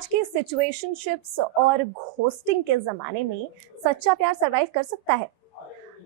आज के सिचुएशनशिप्स और घोस्टिंग के ज़माने में सच्चा प्यार सरवाइव कर सकता है?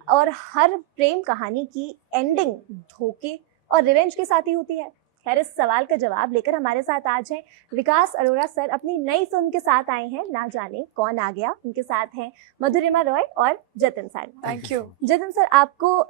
और हर प्रेम कहानी की एंडिंग धोखे और रिवेंज के साथ ही होती है। खैर, इस सवाल का जवाब लेकर हमारे साथ आज हैं विकास अरोड़ा सर, अपनी नई फिल्म के साथ आए हैं ना जाने कौन आ गया। उनके साथ हैं मधुरिमा रॉय और Jatin sir. Thank you. Jatin sir, आपको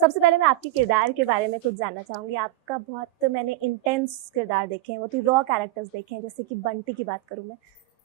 सबसे पहले मैं आपके किरदार के बारे में कुछ जानना चाहूँगी। आपका बहुत मैंने इंटेंस किरदार देखे हैं, बहुत ही रॉ कैरेक्टर्स देखे हैं, जैसे कि बंटी की बात करूँ मैं,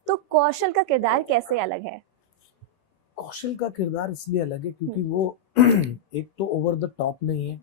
तो कौशल का किरदार कैसे अलग है? कौशल का किरदार इसलिए अलग है क्योंकि वो एक तो ओवर द टॉप नहीं है,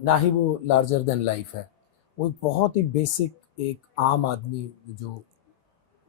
ना ही वो लार्जर देन लाइफ है। वो बहुत ही बेसिक एक आम आदमी जो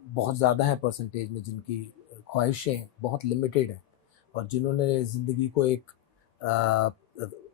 बहुत ज़्यादा है परसेंटेज में, जिनकी ख्वाहिशें बहुत लिमिटेड हैं और जिन्होंने ज़िंदगी को एक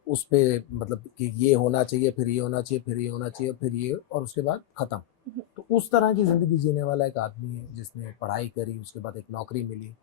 उस पे मतलब कि ये होना चाहिए, फिर ये होना चाहिए, फिर ये होना चाहिए, फिर ये, और उसके बाद ख़त्म। तो उस तरह की ज़िंदगी जीने वाला एक आदमी है जिसने पढ़ाई करी, उसके बाद एक नौकरी मिली,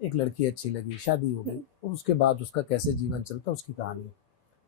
एक लड़की अच्छी लगी, शादी हो गई, और उसके बाद उसका कैसे जीवन चलता है उसकी कहानी है।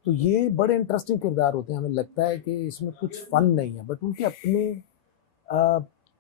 तो ये बड़े इंटरेस्टिंग किरदार होते हैं। हमें लगता है कि इसमें कुछ फन नहीं है, बट उनके अपने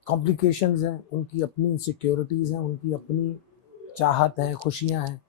कॉम्प्लिकेशंस हैं, उनकी अपनी इनसिक्योरिटीज़ हैं, उनकी अपनी चाहत हैं, खुशियां हैं।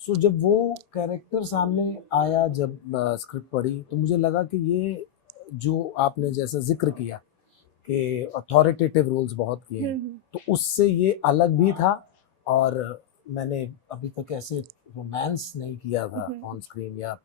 सो जब वो कैरेक्टर सामने आया, जब स्क्रिप्ट पढ़ी, तो मुझे लगा कि ये जो आपने जैसा जिक्र किया कि अथॉरिटेटिव रोल्स बहुत किए हैं, तो उससे ये अलग भी था। और मैंने अभी तक ऐसे रोमांस नहीं किया था ऑन स्क्रीन, या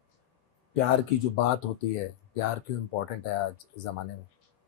प्यार की जो बात होती है, प्यार क्यों इम्पोर्टेंट है आज ज़माने में,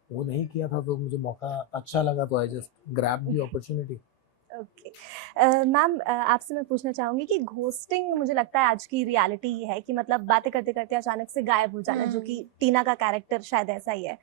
वो नहीं किया था। तो मुझे मौका अच्छा लगा, तो I just grab the opportunity. Okay ma'am, आपसे मैं पूछना चाहूँगी कि घोस्टिंग मुझे लगता है आज की रियलिटी ही है कि मतलब बातें करते करते अचानक से गायब हो जाना, जो कि टीना का कैरेक्टर शायद ऐसा ही है।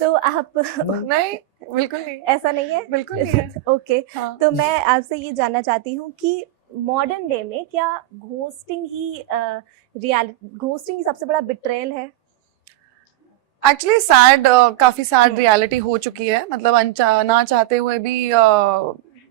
तो आप नहीं, बिल्कुल नहीं, ऐसा नहीं है, बिल्कुल नहीं है। ओके हाँ। तो मैं आपसे ये जानना चाहती हूँ कि मॉडर्न डे में क्या घोस्टिंग ही सबसे बड़ा बिट्रेयल है? एक्चुअली काफी सैड रियलिटी हो चुकी है। मतलब ना चाहते हुए भी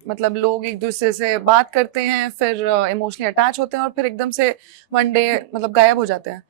मतलब लोग एक दूसरे से बात करते हैं, फिर इमोशनली अटैच होते हैं और फिर एकदम से वन डे मतलब गायब हो जाते हैं।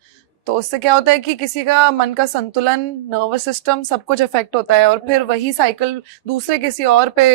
तो उससे क्या होता है कि किसी का मन का संतुलन, नर्वस सिस्टम, सब कुछ इफेक्ट होता है, और फिर वही साइकिल दूसरे किसी और पे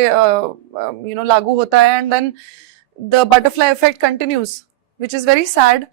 लागू होता है, and then the butterfly effect continues, which is very sad.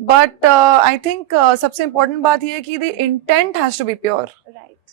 But I think सबसे इम्पोर्टेंट बात यह है कि the intent has to be pure,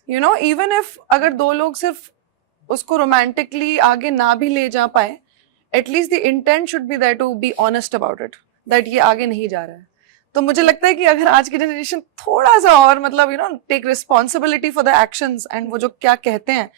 you know. Even if अगर दो लोग सिर्फ उसको रोमांटिकली आगे ना भी ले जा पाए, at least the intent should be there to be honest about it, that ये आगे नहीं जा रहा है। तो मुझे लगता है कि अगर आज की जनरेशन थोड़ा सा और मतलब take responsibility for the actions, and वो जो क्या कहते हैं,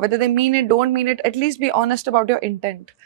whether they mean it, don't mean it, at least be honest about your intent.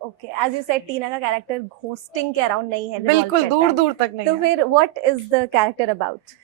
Okay, as you said, टीना का कैरेक्टर घोस्टिंग के अराउंड नहीं है, बिल्कुल दूर दूर तक नहीं तो है। फिर what is the character about?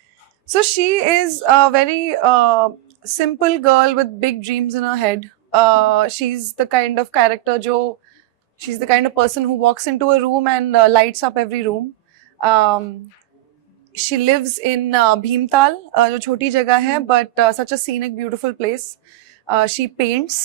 So she is a very simple girl with big dreams in her head. She's the kind of character she's the kind of person who walks into a room and lights up every room. She lives in Bhimtal, जो छोटी जगह है, but such a scenic, beautiful place. She paints.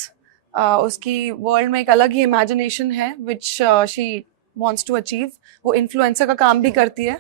उसकी world में एक अलग ही imagination है which she wants to achieve. वो इन्फ्लुएंसर का काम भी करती है,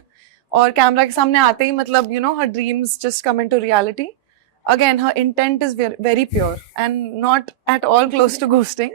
और कैमरा के सामने आते ही मतलब her dreams just come into reality. Again, her intent is very pure and not at all close to ghosting.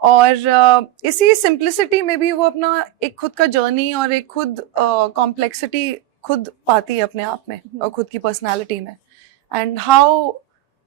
और इसी सिंप्लिसिटी में भी वो अपना एक खुद का जर्नी और एक खुद कॉम्प्लेक्सिटी खुद पाती है अपने आप में और खुद की पर्सनालिटी में। एंड हाउ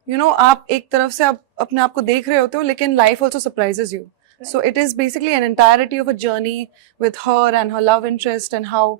आप एक तरफ से आप अपने आप को देख रहे होते हो, लेकिन life also surprises you. So it is basically an entirety of a journey with her and her love interest, and how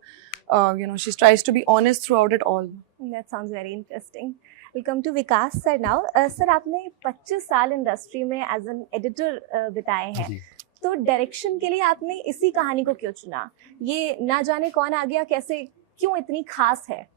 she tries to be honest throughout it all. That sounds very interesting. We'll come to Vikas sir now. Sir, आपने 25 साल industry में as an editor बिताए हैं, तो direction के लिए आपने इसी कहानी को क्यों चुना? ये ना जाने कौन आ गया कैसे, क्यों इतनी खास है?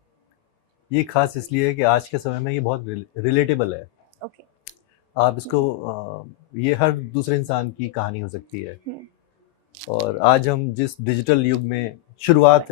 ये खास इसलिए है कि आज के समय में ये बहुत रिलेटेबल है। Okay. आप इसको ये हर दूसरे इंसान की कहानी हो सकती है। और आज हम जिस डिजिटल युग में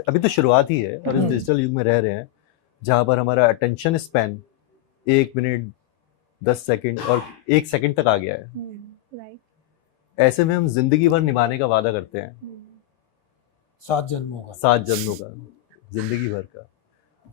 अभी तो शुरुआत ही है, और इस डिजिटल युग में रह रहे हैं जहाँ पर हमारा अटेंशन स्पैन 1 मिनट 10 सेकंड और 1 सेकंड तक आ गया है। ऐसे में हम जिंदगी भर निभाने का वादा करते हैं, 7 जन्मों का जिंदगी भर का।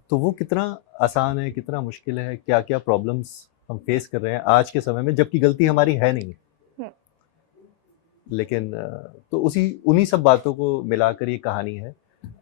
तो वो कितना आसान है, कितना मुश्किल है, क्या क्या प्रॉब्लम्स हम फेस कर रहे हैं आज के समय में, जबकि गलती हमारी है नहीं। लेकिन तो उन्हीं सब बातों को मिलाकर ये कहानी है,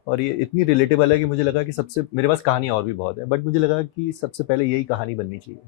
और ये इतनी रिलेटेबल है कि मुझे लगा कि सबसे, मेरे पास कहानी और भी बहुत है, बट मुझे लगा कि सबसे पहले यही कहानी बननी चाहिए।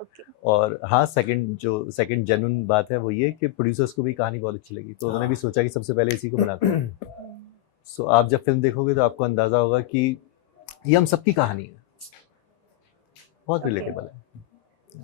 ओके। और हाँ, सेकंड जेन्युइन बात है वो ये कि प्रोड्यूसर्स को भी कहानी बहुत अच्छी लगी, तो उन्होंने भी सोचा कि सबसे पहले इसी को बनाते हैं। सो आप जब फिल्म देखोगे तो आपको अंदाजा होगा कि ये हम सबकी कहानी है, बहुत रिलेटेबल है।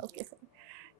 Okay sir.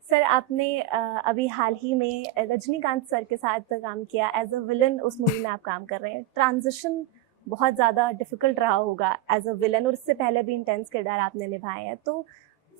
सर आपने अभी हाल ही में रजनीकांत सर के साथ काम किया, एज अ विलन उस मूवी में आप काम कर रहे हैं। ट्रांजिशन बहुत ज़्यादा डिफिकल्ट रहा होगा एज अ विलन, और इससे पहले भी इंटेंस किरदार आपने निभाए हैं, तो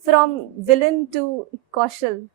फ्रॉम विलन टू कौशल,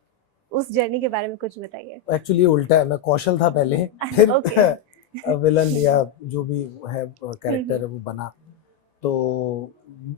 उस जर्नी के बारे में कुछ बताइए। एक्चुअली उल्टा है, मैं कौशल था पहले, फिर Okay. विलन या जो भी है कैरेक्टर है वो बना। तो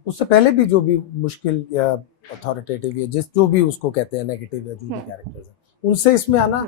उससे पहले भी जो भी मुश्किल या अथॉरिटेटिव या जो भी उसको कहते हैं नेगेटिव या जो भी कैरेक्टर्स हैं, उनसे इसमें आना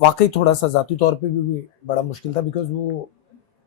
वाकई थोड़ा सा जाती तौर पे भी बड़ा मुश्किल था, बिकॉज वो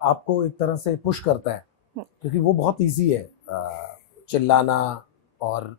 आपको एक तरह से पुश करता है, क्योंकि वो बहुत इजी है चिल्लाना और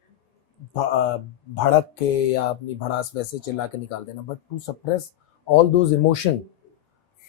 भड़क के या अपनी भड़ास वैसे चिल्ला के निकाल देना, but to suppress all those emotion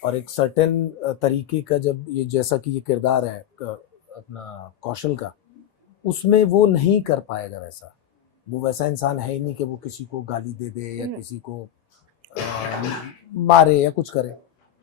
और एक सर्टेन तरीके का, जब ये जैसा कि ये किरदार है अपना कौशल का, उसमें वो नहीं कर पाएगा वैसा। वो वैसा इंसान है ही नहीं कि वो किसी को गाली दे दे या किसी को मारे या कुछ करे।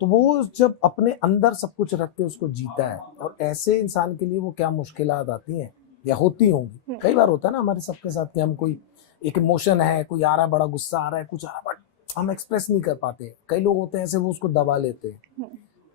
तो वो जब अपने अंदर सब कुछ रख के उसको जीता है, और ऐसे इंसान के लिए वो क्या मुश्किलात आती हैं या होती होंगी, कई बार होता है ना हमारे सबके साथ कि हम कोई एक इमोशन है, कोई आ रहा है, बड़ा गुस्सा आ रहा है, कुछ आ रहा है, बट हम एक्सप्रेस नहीं कर पाते। कई लोग होते हैं ऐसे, वो उसको दबा लेते हैं,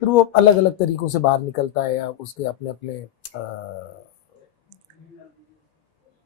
फिर वो अलग अलग तरीकों से बाहर निकलता है या उसके अपने अपने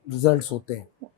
रिजल्ट्स होते हैं।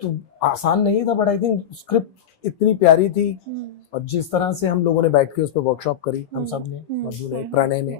तो आसान नहीं था, बट आई थिंक स्क्रिप्ट इतनी प्यारी थी, और जिस तरह से हम लोगों ने बैठ के उस पर वर्कशॉप करी, हम सब ने, मधु ने, प्रणय ने,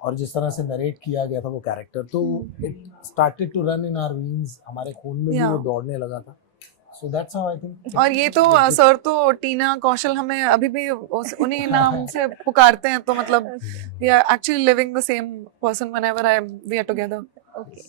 और जिस तरह से नरेट किया गया था वो कैरेक्टर, तो it started to run in our veins, हमारे खून में भी वो दौड़ने लगा था। So that's how I think. और ये तो सर तो टीना कौशल हमें अभी भी उन्हीं नाम से पुकारते हैं, तो मतलब we are actually living the same person whenever we are together. Okay.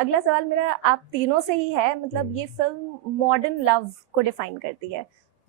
अगला सवाल मेरा आप तीनों से ही है, मतलब ये फिल्म मॉडर्न लव को डिफाइन करती है,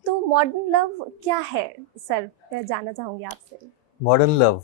तो मॉडर्न लव क्या है सर, मैं जानना चाहूंगी आपसे। मॉडर्न लव,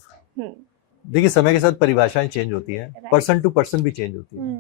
देखिए समय के साथ परिभाषाएं चेंज होती हैं, पर्सन टू पर्सन भी चेंज होती है,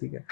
ठीक है,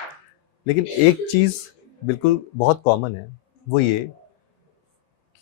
लेकिन एक चीज बिल्कुल बहुत कॉमन है, वो ये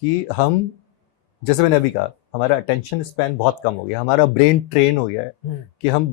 कि हम, जैसे मैंने अभी कहा, हमारा अटेंशन स्पैन बहुत कम हो गया, हमारा ब्रेन ट्रेन हो गया है कि हम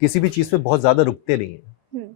किसी भी चीज पे बहुत ज्यादा रुकते नहीं है,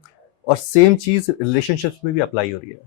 और सेम चीज रिलेशनशिप्स में भी अप्लाई हो रही है,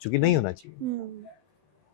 जो कि नहीं होना चाहिए।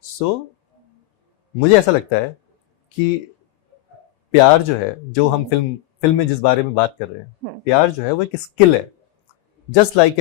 सो मुझे ऐसा लगता है कि प्यार जो है, जो हम फिल्म में जिस बारे में बात कर रहे हैं, प्यार जो है वो एक स्किल है, just like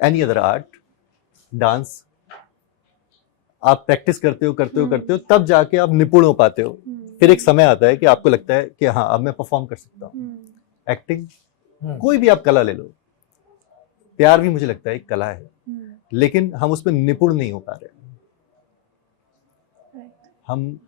any other art, dance, आप प्रैक्टिस करते हो तब जाके आप निपुण हो पाते हो। फिर एक समय आता है कि आपको लगता है कि हाँ अब मैं परफॉर्म कर सकता हूँ। एक्टिंग, कोई भी आप कला ले लो, प्यार भी मुझे लगता है एक कला है, लेकिन हम उसमें निपुण नहीं हो पा रहे। हम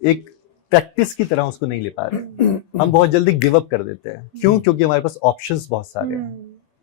एक प्रैक्टिस की तरह उसको नहीं ले पा रहे, हम बहुत जल्दी गिव अप कर देते हैं। क्यों? क्योंकि हमारे पास ऑप्शंस बहुत सारे हैं।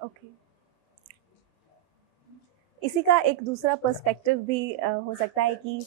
ओके। इसी का एक दूसरा पर्सपेक्टिव भी हो सकता है कि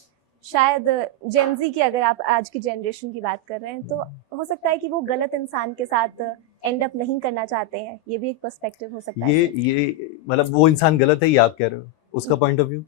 शायद जेनजी की, अगर आप आज की जनरेशन की बात कर रहे हैं, तो हो सकता है कि वो गलत इंसान के साथ एंड अप नहीं करना चाहते हैं, ये भी एक पर्सपेक्टिव हो सकता है। ये मतलब वो इंसान गलत है, ये आप कह रहे हो, उसका पॉइंट ऑफ व्यू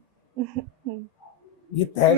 ये तय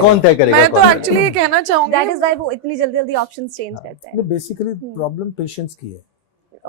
कौन तय करेगा? मैं तो एक्चुअली ये कहना चाहूंगी, दैट इज व्हाई वो इतनी जल्दी ऑप्शंस चेंज करते हैं। बेसिकली प्रॉब्लम पेशेंस की है।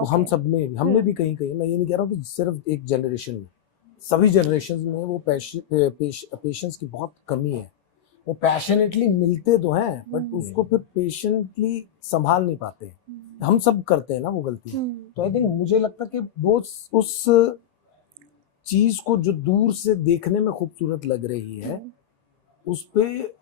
हम सब में, हमने भी कहीं मैं ये नहीं कह रहा हूँ कि सिर्फ एक जनरेशन में, सभी जनरेशन में वो पेशेंस की बहुत कमी है। वो पैशनेटली मिलते तो हैं, बट उसको फिर पेशेंटली संभाल नहीं पाते। हम सब करते हैं ना वो गलती। तो आई थिंक मुझे लगता है कि वो उस चीज को जो दूर से देखने में खूबसूरत लग रही है, उस पे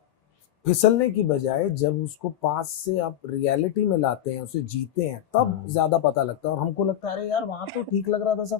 फिसलने की बजाय जब उसको पास से आप रियलिटी में लाते हैं, उसे जीते हैं, तब ज्यादा पता लगता है। और हमको लगता है अरे यार वहां तो ठीक लग रहा था सब,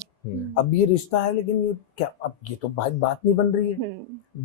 अब ये रिश्ता है लेकिन ये क्या, अब ये तो बात नहीं बन रही है।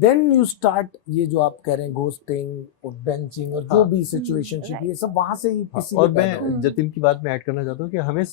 देन यू स्टार्ट, ये जो आप कह रहे हैं घोस्टिंग और बेंचिंग और जो भी सिचुएशनशिप, ये सब वहां से ही किसी और मैं जतिन की बात में ऐड करना चाहता हूँ कि हमें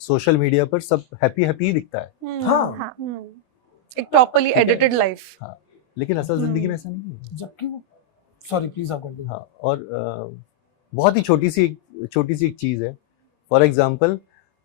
सोशल मीडिया पर सब हैप्पी हैप्पी ही दिखता है। हाँ, एक प्रॉपर्ली एडिटेड लाइफ। हाँ, लेकिन असल जिंदगी में ऐसा नहीं है। जबकि वो, सॉरी प्लीज आप कंटिन्यू। हाँ, और बहुत ही छोटी सी एक चीज है। फॉर एग्जाम्पल,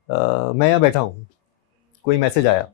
मैं यहाँ बैठा हूँ, कोई मैसेज आया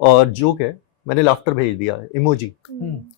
और जोक है, मैंने लाफ्टर भेज दिया, इमोजी,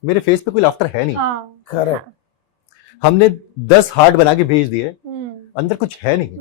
मेरे फेस पे कोई लाफ्टर है नहीं। करेक्ट। हमने 10 हार्ट बना के भेज दिए, अंदर कुछ है नहीं,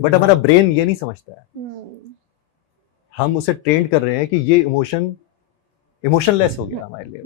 बट हमारा ब्रेन ये नहीं समझता है। हम उसे ट्रेंड कर रहे हैं कि ये इमोशनलेस हो गया हमारे लिए।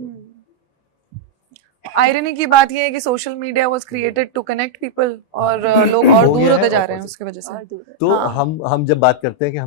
आयरनी की बात ये है कि social media was created to connect people, और लोग और हो दूर गया होते है जा और रहे हैं उसकी वजह से। तो हाँ। हम जब बात करते हैं कि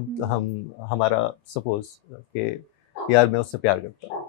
हमारा सपोज कि यार मैं उससे प्यार करता हूँ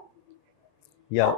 या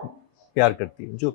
प्यार करती हूँ, जो,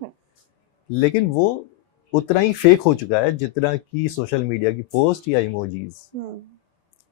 लेकिन वो उतना ही फेक हो चुका है जितना कि सोशल मीडिया की पोस्ट या इमोजीज।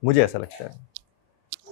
मुझे ऐसा लगता है।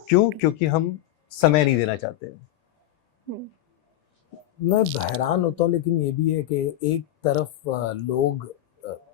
क्यों? क्योंकि हम समय नहीं देना चाहते हैं। मैं हैरान होता हूँ, लेकिन ये भी है कि एक तरफ लोग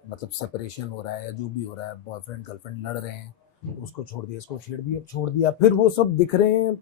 मतलब सेपरेशन हो रहा है या जो भी हो रहा है, बॉयफ्रेंड गर्लफ्रेंड लड़ रहे हैं, उसको छोड़ दिया, इसको छोड़ दिया, फिर वो सब दिख रहे हैं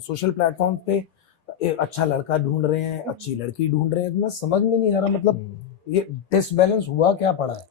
सोशल प्लेटफॉर्म पे, अच्छा लड़का ढूंढ रहे हैं, अच्छी लड़की ढूंढ रहे हैं। मैं समझ में नहीं आ रहा, मतलब ये डिसबैलेंस हुआ क्या पड़ा है।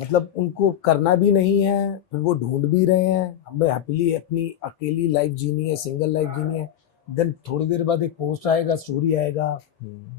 मतलब उनको करना भी नहीं है, फिर वो ढूंढ भी रहे हैं, हमें हैप्पीली अपनी अकेली लाइफ जीनी है, सिंगल लाइफ जीनी है। देन थोड़ी देर बाद एक पोस्ट आएगा, स्टोरी आएगा,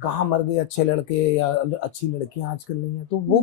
कहाँ मर गए अच्छे लड़के या अच्छी लड़कियां आजकल नहीं है। तो वो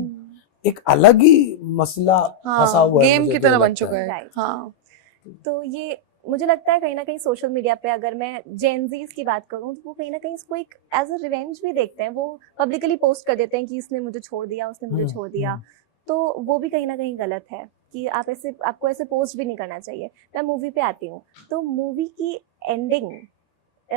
एक अलग ही मसला फंसा हुआ है, गेम की तरह बन चुका है। Right. हाँ। तो ये मुझे लगता है कहीं ना कहीं सोशल मीडिया पे, अगर मैं जेनजीज की बात करूं, तो वो कहीं ना कहीं इसको एक एज अ रिवेंज भी देखते हैं। वो पब्लिकली पोस्ट कर देते हैं कि इसने मुझे छोड़ दिया, उसने मुझे छोड़ दिया। तो वो भी कहीं ना कहीं गलत है कि आपको ऐसे पोस्ट भी नहीं करना चाहिए। मैं मूवी पे आती हूँ, तो मूवी की एंडिंग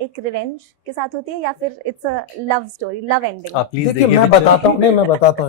एक रिवेंज के साथ होती है या फिर it's a love story, love ending? देखिए मैं बताता हूँ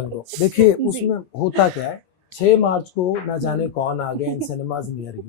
इनको। देखिए उसमें होता क्या है, 6 मार्च को ना जाने कौन आ गया in cinemas near you,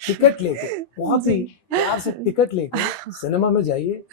ticket लेके, बहुत ही प्यार से टिकट लेके सिनेमा में जाइए।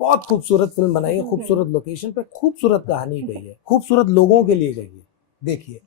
बहुत खूबसूरत फिल्म बनाई है, खूबसूरत लोकेशन पे, खूबसूरत कहानी गई है, खूबसूरत लोगों के लिए गई है, देखिए।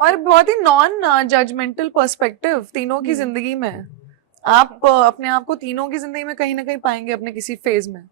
और बहुत ही नॉन जजमेंटल पर्सपेक्टिव तीनों की जिंदगी में। आप अपने आप को तीनों की जिंदगी में कहीं ना कहीं पाएंगे अपने किसी फेज में।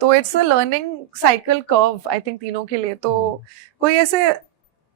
तो it's a learning cycle curve I think तीनों के लिए। तो कोई ऐसे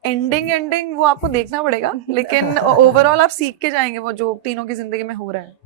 एंडिंग वो आपको देखना पड़ेगा, लेकिन ओवरऑल आप सीख के जाएंगे वो जो तीनों की जिंदगी में हो रहा है।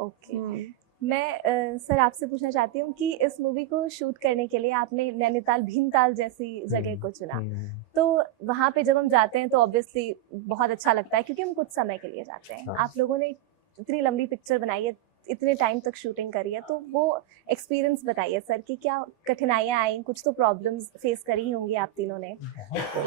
ओके। मैं सर आपसे पूछना चाहती हूँ कि इस मूवी को शूट करने के लिए आपने नैनीताल, भीमताल जैसी जगह को चुना। तो वहाँ पे जब हम जाते हैं तो ऑब्वियसली बहुत अच्छा लगता है क्योंकि हम कुछ समय के लिए जाते हैं। आप लोगों ने इतनी लंबी पिक्चर बनाई है, इतने टाइम तक शूटिंग करी है, तो वो एक्सपीरियंस बताइए सर कि क्या कठिनाइयाँ आई, कुछ तो प्रॉब्लम्स फेस करी होंगी आप तीनों ने,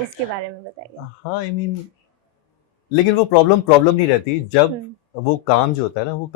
इसके बारे में बताइए। हाँ, आई मीन, लेकिन वो प्रॉब्लम नहीं रहती जब वो काम जो होता है ना, वो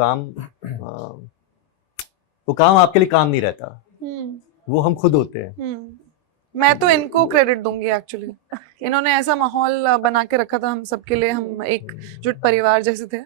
काम आपके लिए काम नहीं रहता, वो हम खुद होते हैं। मैं तो इनको क्रेडिट दूंगी एक्चुअली। इन्होंने ऐसा माहौल बना के रखा था हम सबके लिए, हम एक जुट परिवार जैसे थे।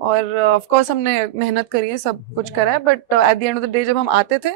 और ऑफ कोर्स हमने मेहनत करी है, सब कुछ करा है, but at the end of the day जब हम आते थे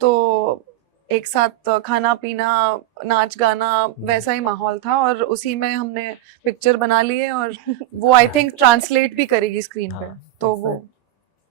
तो एक साथ खाना पीना, नाच गाना, वैसा ही माहौल था। और उसी में हमने पिक्चर बना ली है और वो आई थिंक ट्रांसलेट भी करेगी स्क्रीन पे। तो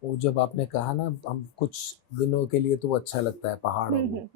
वो जब आपने कहा ना हम कुछ दिनों के लिए, तो अच्छा लगता है पहाड़ों में,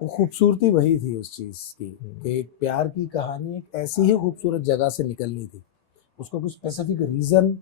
वो खूबसूरती वही थी उस चीज की कि एक प्यार की कहानी एक ऐसी ही खूबसूरत जगह से निकलनी थी। उसको कुछ स्पेसिफिक रीजन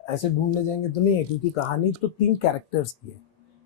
ऐसे ढूंढने जाएंगे तो नहीं है, क्योंकि कहानी तो 3 कैरेक्टर्स की है।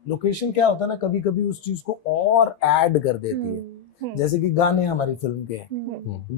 लोकेशन क्या होता है ना, कभी कभी उस चीज को और ऐड कर देती है। जैसे कि गाने हमारी फिल्म के हैं,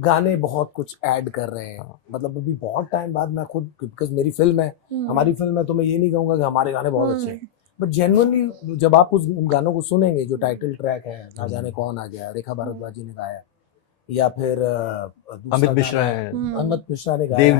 गाने बहुत कुछ ऐड कर रहे हैं। मतलब अभी बहुत टाइम बाद मैं खुद, बिकॉज मेरी फिल्म है, हमारी फिल्म है, तो मैं ये नहीं कहूंगा कि हमारे गाने बहुत अच्छे हैं, बट जेन्युइनली जब आप उन गानों को सुनेंगे, जो टाइटल ट्रैक है ना जाने कौन आ गया, रेखा भारद्वाज ने गाया, या फिर अमित मिश्रा ने गाया, देव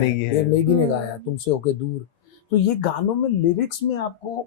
नेगी ने गाया, तुमसे होके दूर। तो ये गानों में लिरिक्स में आपको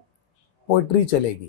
पोएट्री चलेगी,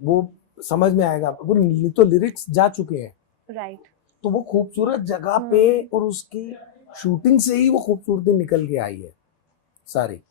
वो समझ में आएगा। वो तो लिरिक्स जा चुके हैं, राइट। तो वो खूबसूरत जगह पे और उसकी शूटिंग से ही वो खूबसूरती निकल के आई है सारी।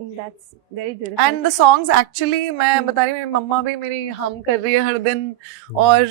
That's very beautiful. And the songs actually मैं बता रही, मेरी मम्मा भी मेरी हम कर रही है हर दिन। और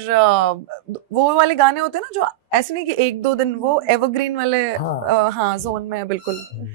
वो वाले गाने होते हैं ना जो ऐसे नहीं कि एक दो दिन, वो एवरग्रीन वाले हाँ जोन में है बिल्कुल।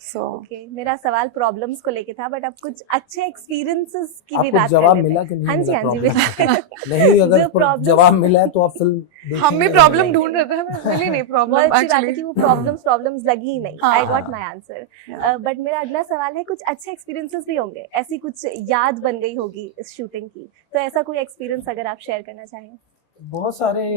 सो ओके, मेरा सवाल प्रॉब्लम्स को लेके था, बट अब कुछ अच्छे एक्सपीरियंसेस की भी आपको बात जवाब कर लेते मिला हैं। कि नहीं हाँ जी, मिला हाँ जी, problem? बिल्कुल। नहीं, अगर जो problems- जवाब मिला है तो आप फिल्म देखेंगे हम भी नहीं प्रॉब्लम देखेंगे? ढूंढ रहे थे, हमें मिली नहीं बहुत प्रॉब्लम अच्छी बात है एक्चुअली। कि वो प्रॉब्लम्स लगी ही नहीं। हाँ, आई गॉट हाँ। My answer. Yeah. बट मेरा अगला सवाल है, कुछ अच्छे एक्सपीरियंसेस भी होंगे, ऐसी कुछ याद बन गई होगी इस शूटिंग की, तो ऐसा कोई एक्सपीरियंस अगर आप शेयर करना चाहें। बहुत सारे।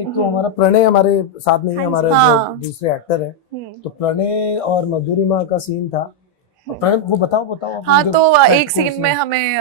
एक तो हमारा प्रणय हमारे साथ नहीं है, हाँ जी। हमारे जो हाँ। दूसरे एक्टर है, हम्म, तो प्रणय और मधुरिमा का सीन था। प्रणय वो बताओ आप हाँ, मुझे तो crack एक सीन course में हमें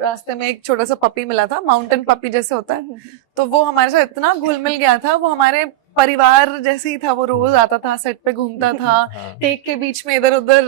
रास्ते में एक छोटा सा पपी मिला था, माउंटेन पपी जैसे होता है। तो वो हमारे साथ इतना घुल मिल गया था, वो हमारे परिवार जैसे ही था। वो रोज आता था, सेट पे घूमता था, हाँ। टेक के बीच में इधर उधर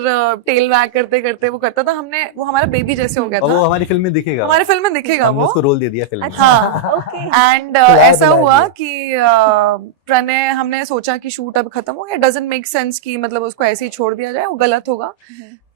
टेल वैग करते करते वो करता था। वो हमारा बेबी जैसे हो गया और वो था। हमारी फिल्म में दिखेगा, हमारे फिल्म में दिखेगा हमने वो। उसको रोल दे दिया फिल्म में। अच्छा, हाँ। ओके। एंड खिलाया ऐसा पिलाया हुआ दिया। कि प्रणय, हमने सोचा कि शूट अब खत्म हो गया, डजंट मेक सेंस कि मतलब उसको ऐसे ही छोड़ दिया जाए, वो गलत होगा।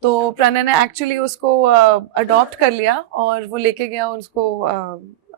तो प्रणय ने एक्चुअली उसको अडॉप्ट कर लिया और वो लेके गया उसको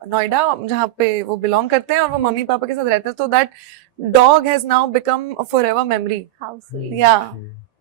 नोएडा, जहाँ पे वो बिलोंग करते हैं, और वो मम्मी पापा के साथ रहते हैं। तो that dog has now become a forever memory. How sweet. या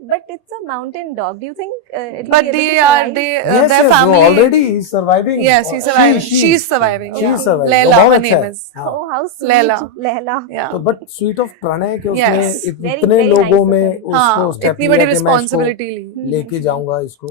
But it's a mountain dog. Do you think it will but be able they to are survive? Yes, their yes, family already he's surviving. yes he's surviving, she's surviving, She's yeah. surviving. Leila, वो बहुत her अच्छा name है। is, हाँ। Oh, how sweet. Leila. Leila. yeah. तो but sweet of Pranay के Yes. उसने Very, इतने very लोगों nice में of him. उसको हाँ, स्टेप इतनी लिया बड़ी कि मैं इसको रिस्पॉन्सिबिलिटी ली। लेके जाऊंगा इसको।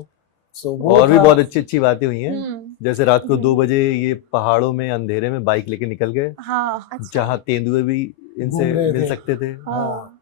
So वो और भी था। बहुत अच्छी अच्छी बातें हुई हैं। हम्म, जैसे रात को 2 बजे ये पहाड़ों में अंधेरे में बाइक लेके निकल गए, हाँ, जहाँ तेंदुए भी इनसे घूम रहे मिल थे। सकते थे। हाँ।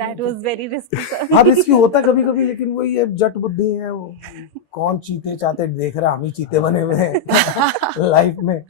That was very risky, sir. हाँ, रिस्की होता कभी कभी, लेकिन वही है, जट बुद्धि है वो। कौन चीते चाहते देख रहा, हम ही चीते बने हुए हैं लाइफ में।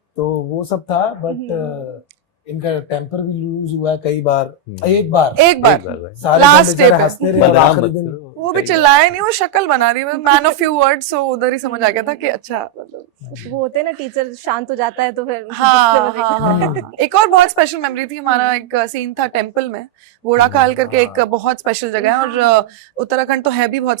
तो वो सब था, बट इनका टेम्पर भी लूज हुआ है कई बार। एक बार एक बार भाई। सारे Last दिन बेचारे day पे। हंसते रहे और बदनाम आखिरी मत दिन करो। वो भी चिल्लाया नहीं, वो शक्ल बना रही है, मैन ऑफ फ्यू वर्ड्स। सो उधर ही समझ आ गया था कि अच्छा मतलब वो होते हैं ना, टीचर शांत हो जाता है तो फिर हाँ, गुस्से में हाँ, देखना। हाँ। एक और बहुत स्पेशल मेमोरी थी, हमारा एक सीन था टेम्पल में, घोड़ा खाल करके एक बहुत स्पेशल जगह है। और उत्तराखंड तो है भी बहुत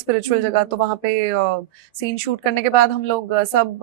स्पिरिचुअल जगह। तो वहाँ पे सीन शूट करने के बाद हम लोग सब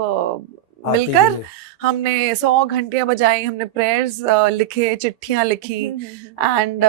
आरती के मिलकर लिए। हमने 100 घंटियां बजाई, हमने प्रेयर्स लिखे, चिट्ठियां लिखी। एंड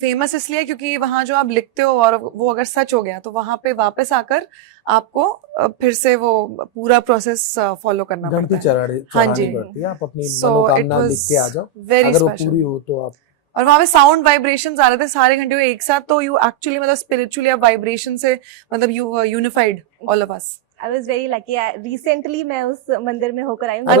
फेमस इसलिए क्योंकि वहां जो आप लिखते हो और वो अगर सच हो गया, तो वहां पे वापस आकर आपको फिर से वो पूरा प्रोसेस फॉलो करना घंटी पड़ता है। चढ़ानी हाँ जी। पड़ती है। आप अपनी So, मनोकामना it was लिख के आ जाओ, very अगर वो special. पूरी हो तो आप। और वहां पे साउंड वाइब्रेशंस आ रहे थे सारे घंटे एक साथ। तो यू एक्चुअली मतलब स्पिरिचुअली आप वाइब्रेशन से मतलब you unified all of us. I was very lucky. Recently मैं उस मंदिर में होकर आई हूँ। अरे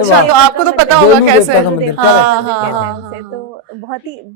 अच्छा, वाह। तो आपको तो पता होगा देवी कैसे। देवता का मंदिर, हाँ, correct। हाँ, कैसे हाँ, उनसे, हाँ। तो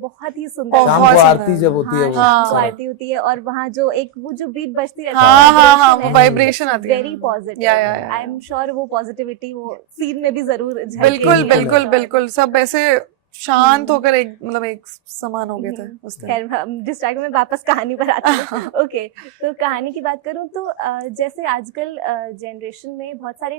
बहुत ही सुंदर। बहुत शाम को सुंदर। आरती जब होती है हाँ, वो शाम को सारा। आरती होती है, और वहाँ जो एक वो जो बीट बजती रहती हाँ, हाँ, हाँ, वो है, वाइब्रेशन आती है। Very positive. या, या, आई एम श्योर वो पॉजिटिविटी वो सीन में भी जरूर झलकेगी। बिल्कुल, बिल्कुल, बिल्कुल, और- बिल्कुल। सब ऐसे शांत होकर एक मतलब एक समान हो गए थे उस दिन। खैर, हम डिस्ट्रैक्ट में वापस कहानी पर आते हैं। ओके, तो कहानी की बात करूं तो जैसे आजकल जनरेशन में बहुत सारे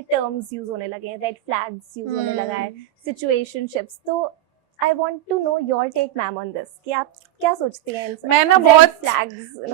टर्म्स यूज होने लगे हैं, रेड फ्लैग्स यूज होने लगा है, सिचुएशनशिप्स। तो I want to know your take ma'am on this, कि आप क्या सोचती हैं इन मैं ना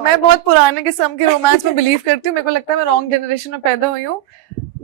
मैं बहुत पुराने किस्म के रोमांस में बिलीव करती हूँ। मेरे को लगता है मैं रॉन्ग जनरेशन में पैदा हुई हूँ।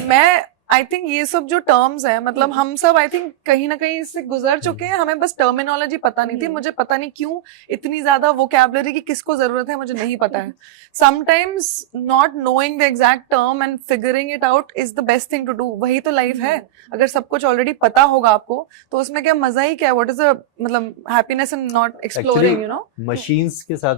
मैं आई थिंक ये सब जो टर्म्स हैं, मतलब हम सब आई थिंक कहीं ना कहीं इससे गुजर चुके हैं। हमें बस टर्मिनोलॉजी पता नहीं थी। मुझे पता नहीं क्यों इतनी ज्यादा वोकैबुलरी की किसको जरूरत है, मुझे नहीं पता है। Sometimes not knowing the exact term and figuring it out is the best thing to do. वही तो लाइफ है। अगर सब कुछ ऑलरेडी पता होगा आपको, तो उसमें क्या मजा ही क्या है? व्हाट इज द मतलब happiness in not exploring, you know? Machines के साथ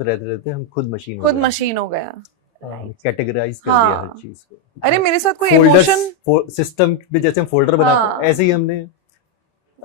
रहते रहते हम खुद मशीन खुद मशीन हो गया। कैटेगराइज कर हाँ। दिया हर चीज को। अरे मेरे साथ कोई इमोशन सिस्टम पे जैसे हम फोल्डर बनाते हाँ। हैं, ऐसे ही हमने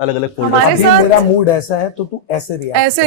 अलग अलग हमारे अभी फोल्डर साथ- मेरा मूड ऐसा है तो तू ऐसे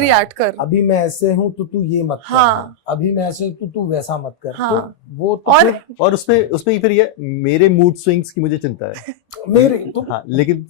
रिएक्ट कर। अभी मैं ऐसे हूँ तो तू ये मत कर। हाँ। अभी मैं ऐसे हूँ तो तू वैसा मत कर। हाँ। तो वो तो और फिर और उसमें ही फिर ये मेरे मूड स्विंग्स की मुझे चिंता है। मेरे तो हाँ, लेकिन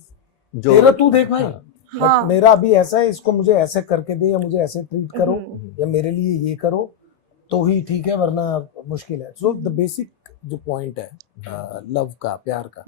जो तेरा तू देख भाई, हाँ। हाँ। बट मेरा अभी ऐसा है, इसको मुझे ऐसे करके दे, या मुझे ऐसे ट्रीट करो, या मेरे लिए ये करो तो ही ठीक है, वरना मुश्किल है। सो द बेसिक जो पॉइंट है लव का, प्यार का,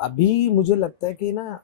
अभी मुझे लगता है कि ना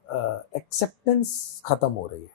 एक्सेप्टेंस खत्म हो रही है।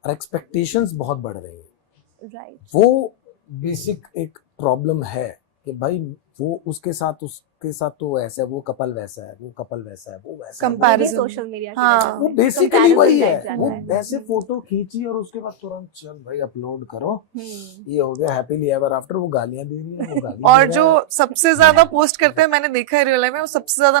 और एक्सपेक्टेशंस बहुत बढ़ रही हैं। राइट। वो बेसिक एक प्रॉब्लम है कि भाई वो उसके साथ तो ऐसा है, वो कपल वैसा है, वो कपल वैसा है, वो वैसा है, Comparison. सोशल मीडिया की हाँ, वजह से वो बेसिकली comparison वही बैठ है। जाता वो है। ऐसे फोटो खींची और उसके बाद तुरंत चल भाई अपलोड करो, हम्म। ये हो गया हैप्पीली एवर आफ्टर। वो गालियां दे रही है, वो गाली और दे जो रहा है। सबसे ज्यादा पोस्ट करते हैं, मैंने देखा है रियल लाइफ में, वो सबसे ज्यादा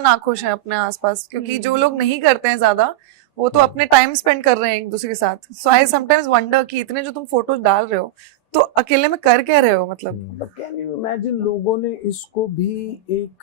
नाखुश हैं अपने आसपास, क्योंकि जो लोग नहीं करते हैं ज्यादा, वो तो अपने टाइम स्पेंड कर रहे हैं एक दूसरे के साथ। सो आई समटाइम्स वंडर कि इतने जो तुम फोटोज डाल रहे हो, तो अकेले में कर क्या रहे हो, मतलब। बट कैन यू इमेजिन लोगों ने इसको भी एक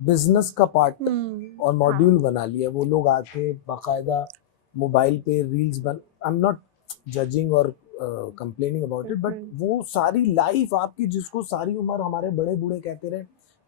बिजनेस का पार्ट और मॉड्यूल बना लिया। वो लोग आके बाकायदा मोबाइल पे रील्स बन, आई एम नॉट जजिंग और कंप्लेनिंग अबाउट इट, बट वो सारी लाइफ आपकी, जिसको सारी उम्र हमारे बड़े बूढ़े कहते रहे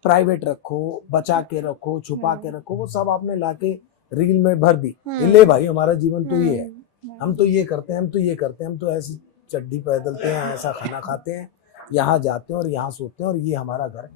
प्राइवेट रखो, बचा के रखो, छुपा के रखो, वो सब आपने लाके रील में भर दी। ये ले भाई हमारा जीवन तो ये है, हम तो ये करते हैं, हम तो ये करते हैं, हम तो ऐसी चड्डी बदलते हैं, ऐसा खाना खाते हैं, यहाँ जाते हैं और यहाँ सोते हैं और ये हमारा घर।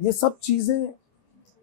ये सब चीजें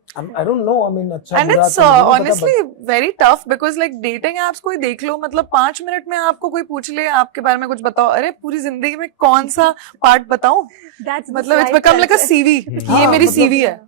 I don't know, I mean, अच्छा एंड बुरा इट्स तो मुझे नहीं पता, honestly very tough, because like dating apps कोई देख लो, मतलब 5 मिनट में आपको कोई पूछ ले आपके बारे में कुछ बताओ, अरे पूरी जिंदगी में कौन सा पार्ट बताऊं, That's the मतलब it's swipe become like a culture. CV, हाँ, ये मेरी मतलब- सीवी है।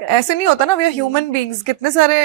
ऐसे नहीं होता ना, वी आर ह्यूमन बीइंग्स, कितने सारे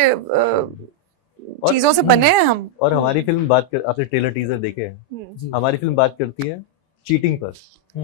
चीजों से बने हैं हम। और हमारी फिल्म बात कर, आपने ट्रेलर टीजर देखे हैं, जी। हमारी फिल्म बात करती है चीटिंग पर,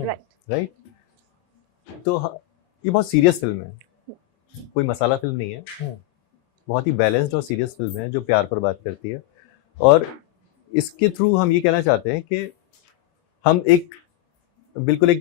Right. राइट? तो ये बहुत सीरियस फिल्म है, कोई मसाला फिल्म नहीं है, बहुत ही बैलेंस्ड और सीरियस फिल्म है जो प्यार पर बात करती है। और इसके थ्रू हम ये कहना चाहते हैं कि हम बिल्कुल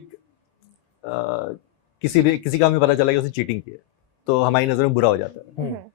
किसी का हमें पता चला कि उसने चीटिंग की है, तो हमारी नज़र में बुरा हो जाता है,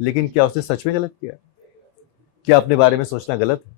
लेकिन क्या उसने सच में गलत किया? क्या अपने बारे में सोचना गलत है?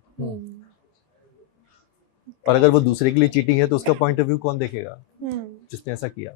और अगर वो दूसरे के लिए चीटिंग है तो उसका पॉइंट ऑफ व्यू कौन देखेगा जिसने ऐसा किया?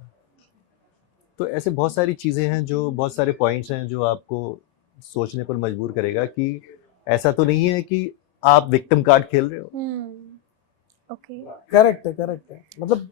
तो ऐसे बहुत सारी चीजें हैं, जो बहुत सारे पॉइंट्स हैं जो आपको सोचने पर मजबूर करेगा कि ऐसा तो नहीं है कि आप विक्टिम कार्ड खेल रहे हो। Okay. करेक्ट है। मतलब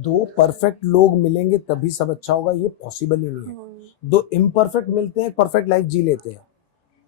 दो परफेक्ट लोग मिलेंगे तभी सब अच्छा होगा, ये पॉसिबल ही नहीं है। दो इम्परफेक्ट मिलते हैं, परफेक्ट लाइफ जी लेते हैं,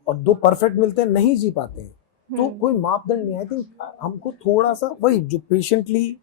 और दो परफेक्ट मिलते हैं नहीं जी पाते हैं। तो कोई मापदंड नहीं है। आई थिंक हमको थोड़ा सा वही जो पेशेंटली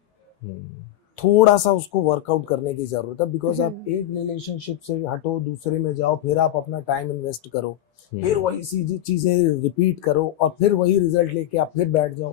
थोड़ा सा उसको वर्कआउट करने की जरूरत है, बिकॉज आप एक रिलेशनशिप से हटो, दूसरे में जाओ, फिर आप अपना टाइम इन्वेस्ट करो, फिर वही चीजें रिपीट करो और फिर वही रिजल्ट लेके आप फिर बैठ जाओ,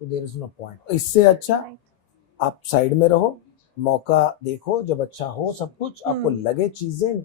तो देयर इज नो पॉइंट। इससे अच्छा आप साइड में रहो, मौका देखो, जब अच्छा हो सब कुछ, आपको लगे चीजें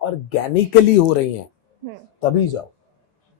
ऑर्गेनिकली हो रही हैं तभी जाओ,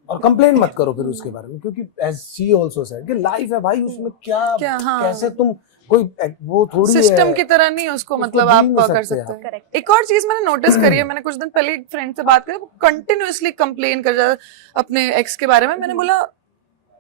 और कंप्लेन मत करो फिर उसके बारे में, क्योंकि एज शी आल्सो सेड कि लाइफ है भाई, उसमें क्या हाँ। कैसे तुम कोई वो थोड़ी सिस्टम की तरह नहीं उसको, मतलब जी आप नहीं कर सकते सकते हैं। Correct. एक और चीज मैंने नोटिस करी है, मैंने कुछ दिन पहले एक फ्रेंड से बात करी, वो कंटिन्यूअसली कंप्लेन कर रहा अपने एक्स के बारे में। मैंने बोला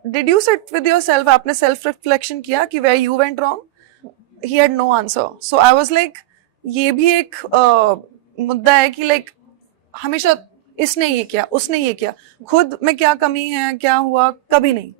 did you sit with yourself, आपने सेल्फ रिफ्लेक्शन किया कि where you went wrong? He had no answer. So I was like, ये भी एक मुद्दा है कि लाइक हमेशा इसने ये किया, उसने ये किया, खुद में क्या कमी है, क्या हुआ, कभी नहीं।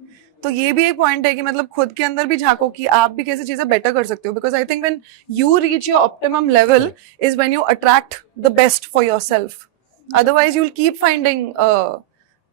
तो ये भी एक पॉइंट है कि मतलब खुद के अंदर भी झांको कि आप भी कैसे चीजें बेटर कर सकते हो, because I think when you reach your optimum level is when you attract the best for yourself, otherwise you will keep finding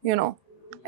you know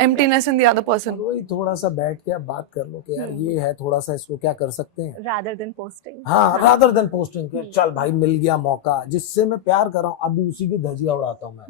emptiness in the other person. और वही थोड़ा सा बैठ के आप बात कर लो कि यार ये है, थोड़ा सा इसको क्या कर सकते हैं, Rather than posting. हाँ, रादर देन पोस्टिंग के चल भाई मिल गया मौका, जिससे मैं प्यार कर रहा हूँ अभी उसी की धजिया उड़ाता हूँ मैं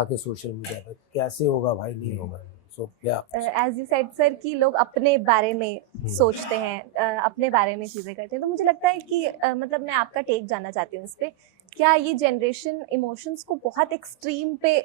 आके सोशल मीडिया पे, कैसे होगा भाई, नहीं होगा। सो क्या As you said sir कि लोग अपने बारे में सोचते हैं, अपने बारे में चीजें करते हैं, तो मुझे लगता है कि मतलब मैं आपका टेक जानना चाहती हूँ इस पे, क्या ये जनरेशन इमोशंस को बहुत एक्सट्रीम पे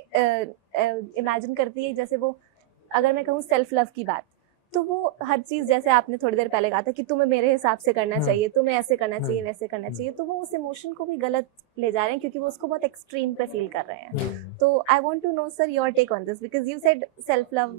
इमेजिन करती है? जैसे वो, अगर मैं कहूँ सेल्फ लव की बात, तो वो हर चीज, जैसे आपने थोड़ी देर पहले कहा था कि तुम्हें मेरे हिसाब से करना चाहिए, तुम्हें ऐसे करना चाहिए, वैसे करना चाहिए, तो वो उस इमोशन को भी गलत ले जा रहे हैं क्योंकि वो उसको बहुत एक्सट्रीम पे फील कर रहे हैं। तो I want to know sir your take on this, because you said self love,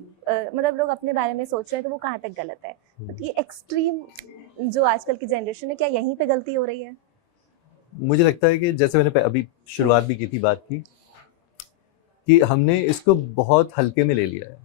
मतलब लोग अपने बारे में सोच रहे हैं, तो वो कहाँ तक गलत है? बट ये एक्सट्रीम जो आजकल की जनरेशन है, क्या यहीं पे गलती हो रही है? मुझे लगता है कि जैसे मैंने अभी शुरुआत भी की थी बात की, कि हमने इसको बहुत हल्के में ले लिया है।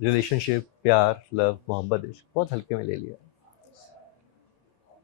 रिलेशनशिप, प्यार, लव, मोहब्बत, इश्क बहुत हल्के में ले लिया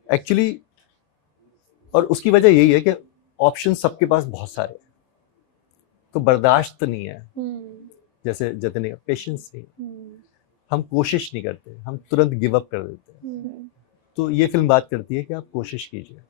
एक्चुअली। और उसकी वजह यही है कि ऑप्शन सबके पास बहुत सारे हैं, तो बर्दाश्त नहीं है, जैसे जितने पेशेंस नहीं। हम कोशिश नहीं करते, हम तुरंत गिव अप कर देते हैं। तो ये फिल्म बात करती है कि आप कोशिश कीजिए,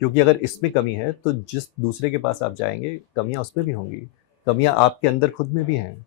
क्योंकि अगर इसमें कमी है तो जिस दूसरे के पास आप जाएंगे कमियां उसमें भी होंगी, कमियां आपके अंदर खुद में भी हैं।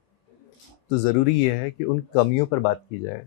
तो ज़रूरी ये है कि उन कमियों पर बात की जाए,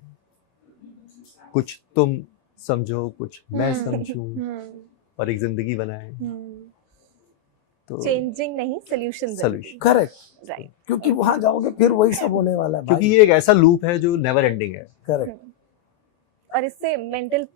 कुछ तुम समझो, कुछ मैं समझूं, और एक जिंदगी बनाए। तो चेंजिंग नहीं, सोल्यूशन सॉल्यूशन, करेक्ट, राइट। क्योंकि वहां जाओगे फिर वही सब होने वाला है क्योंकि ये एक ऐसा लूप है जो नेवर एंडिंग है। करेक्ट। और इससे मेंटल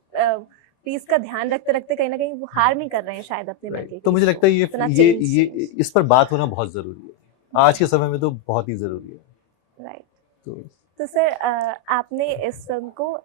पीस का ध्यान रखते रखते कहीं ना कहीं वो हार्म ही कर रहे हैं शायद अपने मेंटल। तो मुझे लगता है इतना ये change। इस पर बात होना बहुत जरूरी है आज के समय में, तो बहुत ही जरूरी है। राइट। तो सर आपने इस फिल्म को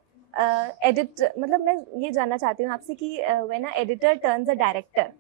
एडिट, मतलब मैं ये जानना चाहती हूँ आपसे कि when a editor turns a director,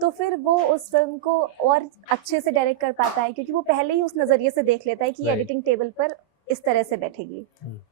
तो फिर वो उस फिल्म को और अच्छे से डायरेक्ट कर पाता है, क्योंकि वो पहले ही उस नजरिए से देख लेता है कि Right. एडिटिंग टेबल पर इस तरह से बैठेगी।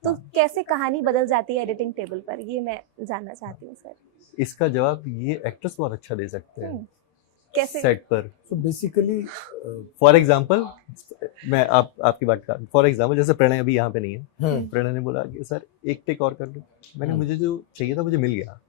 तो कैसे कहानी बदल जाती है एडिटिंग टेबल पर, ये मैं जानना चाहती हूँ सर। इसका जवाब ये एक्टर्स बहुत अच्छा दे सकते हैं कैसे? सेट पर। सो बेसिकली फॉर एग्जांपल, मैं आपकी बात का फॉर एग्जांपल, जैसे प्रणय अभी यहाँ पे नहीं है, प्रणय ने बोला कि सर एक टेक और कर लो। मैंने मुझे जो चाहिए था मुझे मिल गया,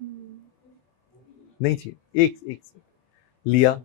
नहीं चाहिए एक से लिया,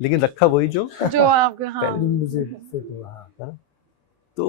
लेकिन रखा वही जो आपके हाँ मुझे फिट हुआ। हाँ। तो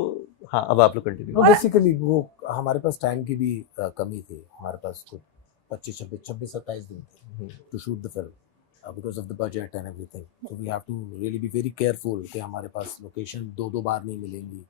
हाँ, अब आप लोग कंटिन्यू। वो बेसिकली वो हमारे पास टाइम की भी कमी थी, हमारे पास कुछ 26-27 दिन थे to shoot the film because of the budget and everything. So we have to really be very careful कि हमारे पास लोकेशन दो बार नहीं मिलेंगी,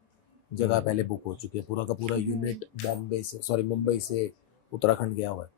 जगह पहले बुक हो चुकी है, पूरा का पूरा यूनिट मुंबई से उत्तराखंड गया हुआ है।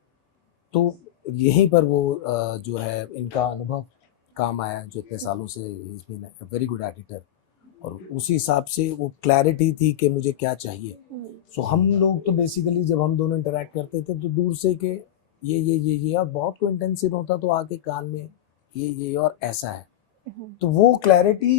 तो यहीं पर वो जो है इनका अनुभव काम आया, जो इतने सालों से he is been a very good editor, और उसी हिसाब से वो क्लैरिटी थी कि मुझे क्या चाहिए। सो हम लोग तो बेसिकली जब हम दोनों इंटरेक्ट करते थे तो दूर से कि ये और बहुत कोई इंटेंसिव होता तो आके कान में ये और ऐसा है, तो वो क्लैरिटी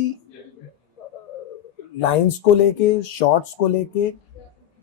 लाइंस को लेके, शॉट्स को लेके,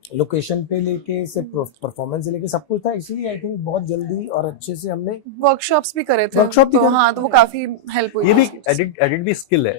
लोकेशन पे लेके, से परफॉर्मेंस से लेके सब कुछ था। इसलिए आई थिंक बहुत जल्दी और अच्छे से हमने वर्कशॉप्स भी करे थे। वर्कशॉप भी तो करे हाँ, तो वो काफी हेल्प हुई। ये भी एडिट भी स्किल है।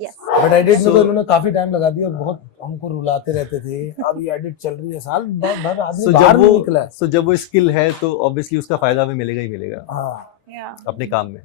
यस। बट एडिट में So- तो उन्होंने काफी टाइम लगा दिया और बहुत हमको रुलाते रहते थे। अब ये एडिट चल रही है, साल भर आदमी बाहर नहीं निकला है। सो जब वो स्किल है तो ऑब्वियसली उसका फायदा हमें मिलेगा ही मिलेगा हाँ, अपने काम में।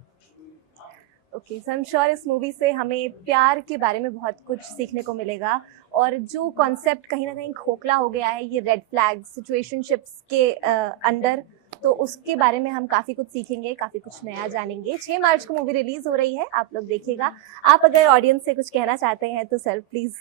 Okay so I am sure इस मूवी से हमें प्यार के बारे में बहुत कुछ सीखने को मिलेगा, और जो कॉन्सेप्ट कहीं ना कहीं खोखला हो गया है ये रेड फ्लैग सिचुएशनशिप्स के अंडर, तो उसके बारे में हम काफ़ी कुछ सीखेंगे, काफ़ी कुछ नया जानेंगे। 6 मार्च को मूवी रिलीज हो रही है, आप लोग देखिएगा। आप अगर ऑडियंस से कुछ कहना चाहते हैं तो सर प्लीज़।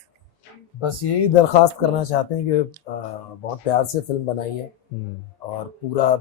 बस यही दरखास्त करना चाहते हैं कि बहुत प्यार से फिल्म बनाई है, और पूरा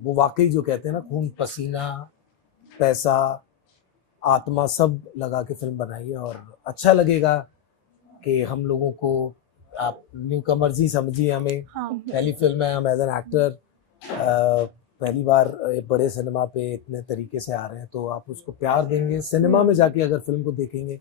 वो वाकई जो कहते हैं ना, खून पसीना पैसा आत्मा सब लगा के फिल्म बनाई है। और अच्छा लगेगा कि हम लोगों को, आप न्यू कमर्स ही समझिए हमें, पहली फिल्म है, हम एज एन एक्टर पहली बार एक बड़े सिनेमा पे इतने तरीके से आ रहे हैं, तो आप उसको प्यार देंगे। सिनेमा में जाके अगर फिल्म को देखेंगे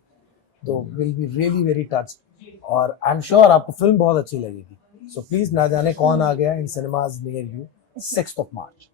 तो will be really very touched, और आई एम श्योर आपको फिल्म बहुत अच्छी लगेगी। सो प्लीज ना जाने कौन आ गया in cinemas near you 6 March.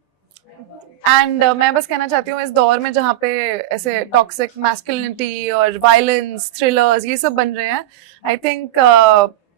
And मैं बस कहना चाहती हूँ, इस दौर में जहाँ पे ऐसे टॉक्सिक मैस्कुलिनिटी और वायलेंस, थ्रिलर्स ये सब बन रहे हैं, आई थिंक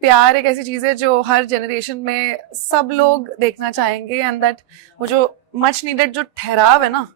प्यार एक ऐसी चीज है जो हर जनरेशन में सब लोग देखना चाहेंगे, एंड दैट वो जो मच नीडेड जो ठहराव है ना,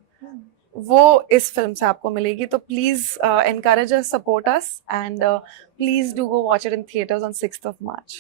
वो इस फिल्म से आपको मिलेगी। तो please encourage us, support us, and please do go watch it in theatres on 6th of March.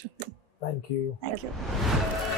Thank you. Thank you.